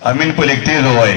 अमीन पर लिखते रोए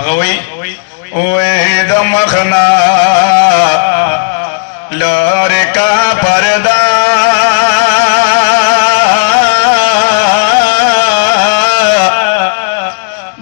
अगवई ओए दमखना लोरे का पर्दा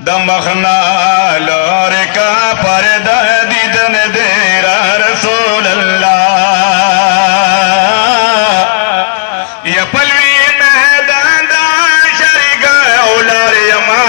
दमखना लोरे का पर्दा दीदन देरा रसूल अल्लाह या पलवी मैदान शरीगा उलार यमा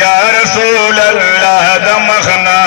या रसूल अल्लाह दमखना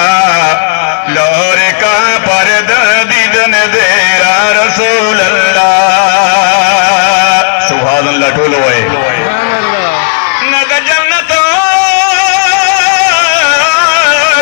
लोरे का पर्दा दीदन देरा रसूल अल्लाह सुभान अल्लाह टोलो है नद जन्नत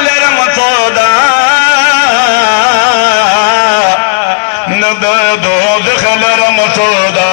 लरम सौदा नद दोज़ख लरम सौदा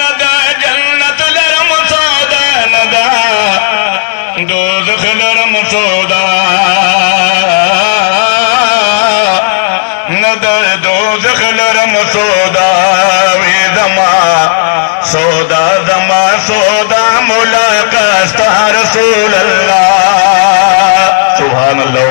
नद जन्नत लरम सौदा नद दोज़ख लरम सौदा नदर दोज़ख लरम सौदा वे दमा सौदा दमा सौदा मुलाकात रसूल अल्लाह सुभान अल्लाह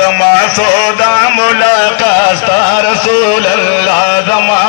दमा सौदा मुलाकात रसूल अल्लाह दमा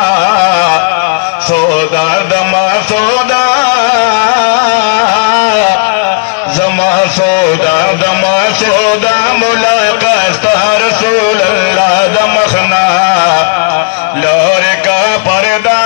सौदा मुलाकात रसूल अल्लाह दमखना लोरे का पर्दा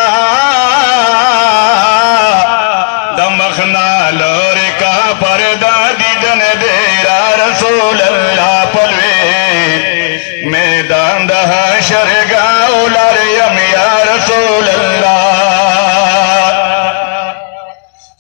दमखना लोरे का पर्दा दीदन देरा रसूल अल्लाह पलवे मैदान दहा शरगा उलार यम या रसूल अल्लाह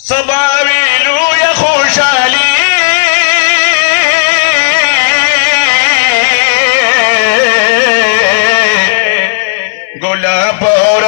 सबावीलू या खुशाली गुलाब और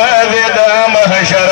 महशर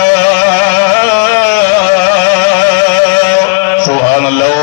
सुभान अल्लाह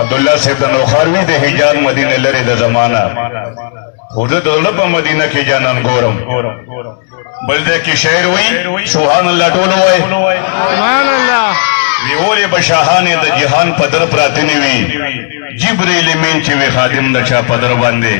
अब्दुल्ला साहब नौखारवी दे हिजाज मदीने लरे द जमाना खुद दौलत मदीना की जानन गोरम बलदे की शहर हुई सुभान अल्लाह टोलो है सुभान अल्लाह विओले बशाहाने द जिहान पदर प्रातिनिवी जिब्रील मीन चिवे खादिम दचा पदर बांधे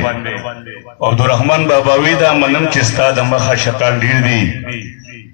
अब्दुर्रहमान बाबा विदा मनम चिस्ता द मखा शकान ढीर दी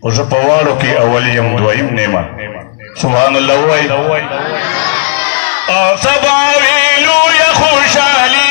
उस पवाड़ो की अवल यम दुआइम नेमा सुभान अल्लाह हुआ सबावीलू या खुशाली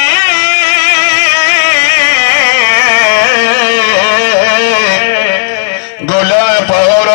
गुलाब और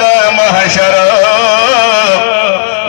द महशर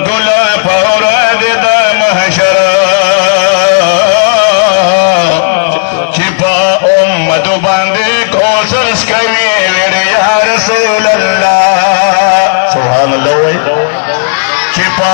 गुलाब और द महशर छिपा उम्मत बांधे कोसस कवी वेरे या रसूल अल्लाह सुभान अल्लाह छिपा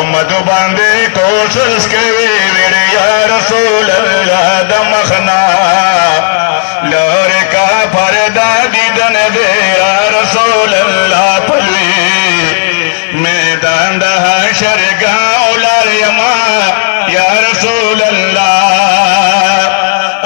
उम्मत बांधे कोसस कवी वेरे या रसूल अल्लाह दमखना लोरे का पर्दा दीदन देरा रसूल अल्लाह पलवी मैदान दहा शरगा उलार यमा या रसूल अल्लाह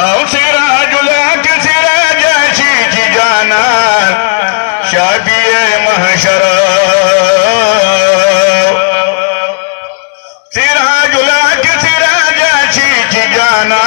औ सिराजुला के सिराजाशी की जाना शाबिए महशर सिराजुला के सिराजाशी की जाना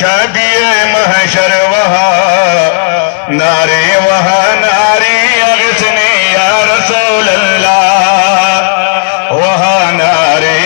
शाबिए महशर वहाँ नारी अगसने या रसूल अल्लाह वहाँ नारे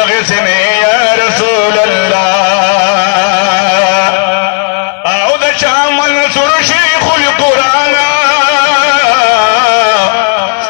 अगसने या रसूल अल्लाह औद शामन सुरशी खुल कुराना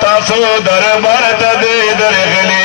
तासो दरबार दे दरगले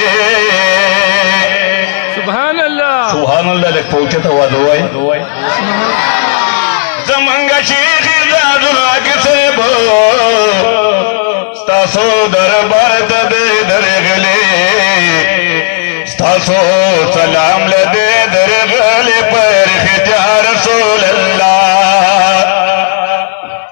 सुभान अल्लाह लेक पहुंचे तो वादोई जमंगा शेख जादुलाग से बो तासो दरबार दे दरगले तासो सलाम लदे दरगले पर खिजा रसूल अल्लाह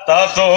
तासो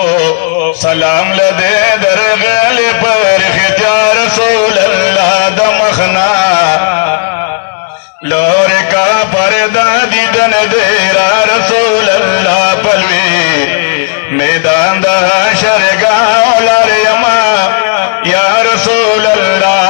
सलाम लदे दरगले पर खिजा रसूल अल्लाह दमखना लोरे का पर्दा दीदा मैदान देरा रसूल अल्लाह पलवी मैदान दा शरगाव लारे यमा या रसूल अल्लाह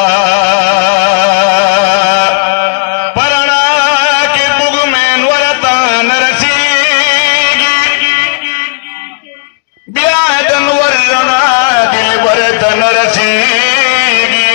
परणा के बुग में वरता नरसीगी ब्यादन वरना दिल वरता नरसीगी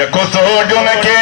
यको सोजुन के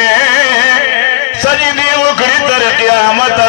सजदी उखड़ी तर क्यामता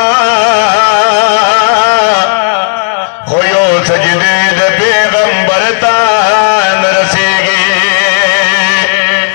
होयो सजदे दे पैगंबर तान रसेगी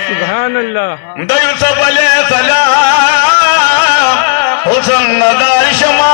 सुभान अल्लाह द यूसुफ अलैहिस्सलाम हुसन नदार शमा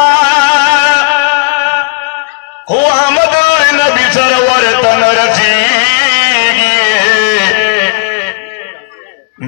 हो अहमद नबी सरवर तन रसेगी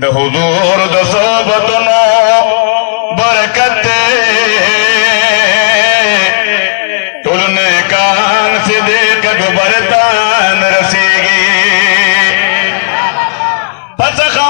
द हुजूर द सोबतनो बरकत तुलने कान से देख बरतान रसेगी फसखा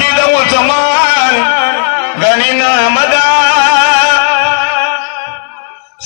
की दो समान गनी नामदा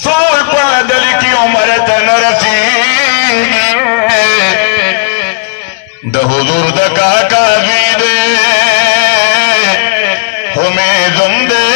सोल पैदल की उम्र तन रसेगी द हुजूर द काका दे हमें जुमदे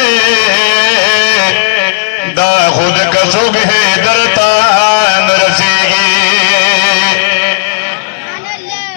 दा खुद कसुग है दरतान रसेगी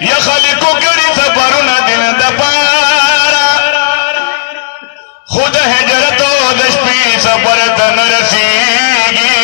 या खलिको करी सफर न दिन दपारा खुद है जरतो दशपी सफर तन रसेगी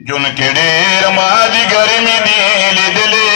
जुन के डेर माजी गर्मी दिल दिले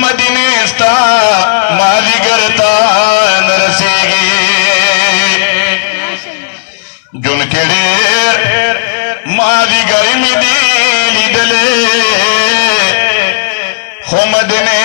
मदीनेस्ता माजी करता नरसेगी जुन के डेर माजी गर्मी दिली दले हो मदीने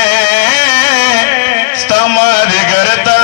स्ता माजी करता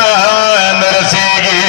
नरसेगी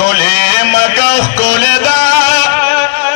कोले मका कोले दा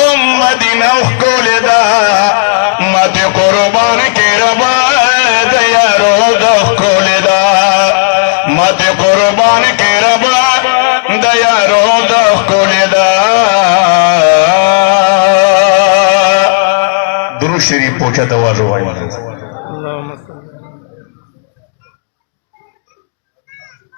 ओ मदीना कोले दा मत कुर्बान के रबा दया रोज़ खोलेदा मत कुर्बान के रबा दया रोज़ खोलेदा दुरूद शरीफ पहुंचा तवाज़ो भाई